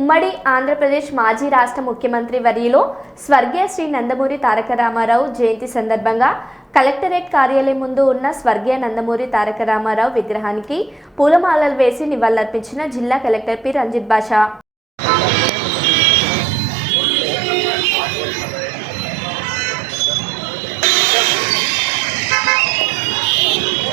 ఉమ్మడి ఆంధ్రప్రదేశ్ మాజీ రాష్ట్ర ముఖ్యమంత్రి వర్యులు స్వర్గీయ శ్రీ నందమూరి తారక రామారావు జయంతి సందర్భంగా కలెక్టరేట్ కార్యాలయం ముందు ఉన్న స్వర్గీయ నందమూరి తారక రామారావు విగ్రహానికి పూలమాలలు వేసి నివాళులర్పించిన జిల్లా కలెక్టర్ పి రంజిత్ బాషా.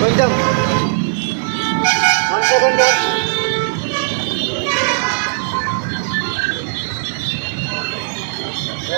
కొంచెం 1 సెకండ్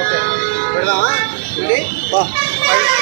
ఓకే పెడదామా ఇది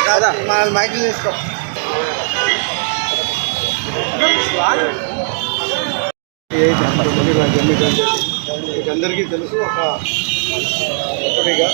దాదా మన మైకిల్ తీసుకో. అందరికీ తెలుసు ఒకటిగా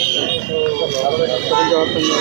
ప్రపంచవ్యాప్తంగా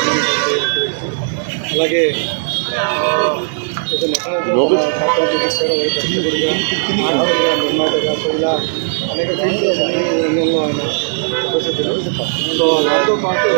అలాగే నిర్మాతగా సో ఇలా అనేక రంగంలో ఆయన ప్రసిద్ధులు. సో దాంతో పాటు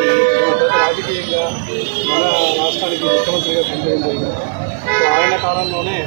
రాజకీయంగా మన రాష్ట్రానికి ముఖ్యమంత్రిగా పనిచేయడం జరిగింది. సో ఆయన కాలంలోనే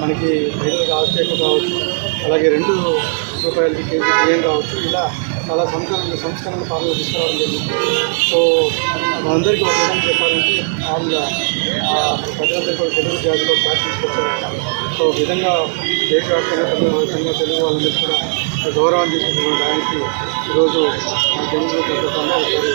మనకి రైతులకు ఆవశ్యకత కావచ్చు, అలాగే ₹2 కేజీ బియ్యం కావచ్చు, ఇలా చాలా సంస్కరణ పాలన తీసుకురావడం జరిగింది. సో మనందరికీ ఒక విధంగా చెప్పాలంటే వాళ్ళ ప్రజలందరూ కూడా తెలుగు జాతిలో తీసుకొచ్చారు. సో విధంగా దేశవ్యాప్తంగా తెలుగు వాళ్ళందరూ కూడా గౌరవాన్ని తీసుకున్నటువంటి ఆయనకి ఈరోజు మన తెలుగు ప్రభుత్వంలో ఒకసారి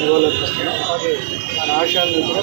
నివాళులర్పిస్తున్నాం. అలాగే ఆయన ఆశయాలను కూడా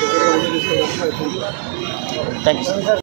దగ్గరగా ముందు తీసుకెళ్ళడానికి ప్రయత్నించారు. Thank you.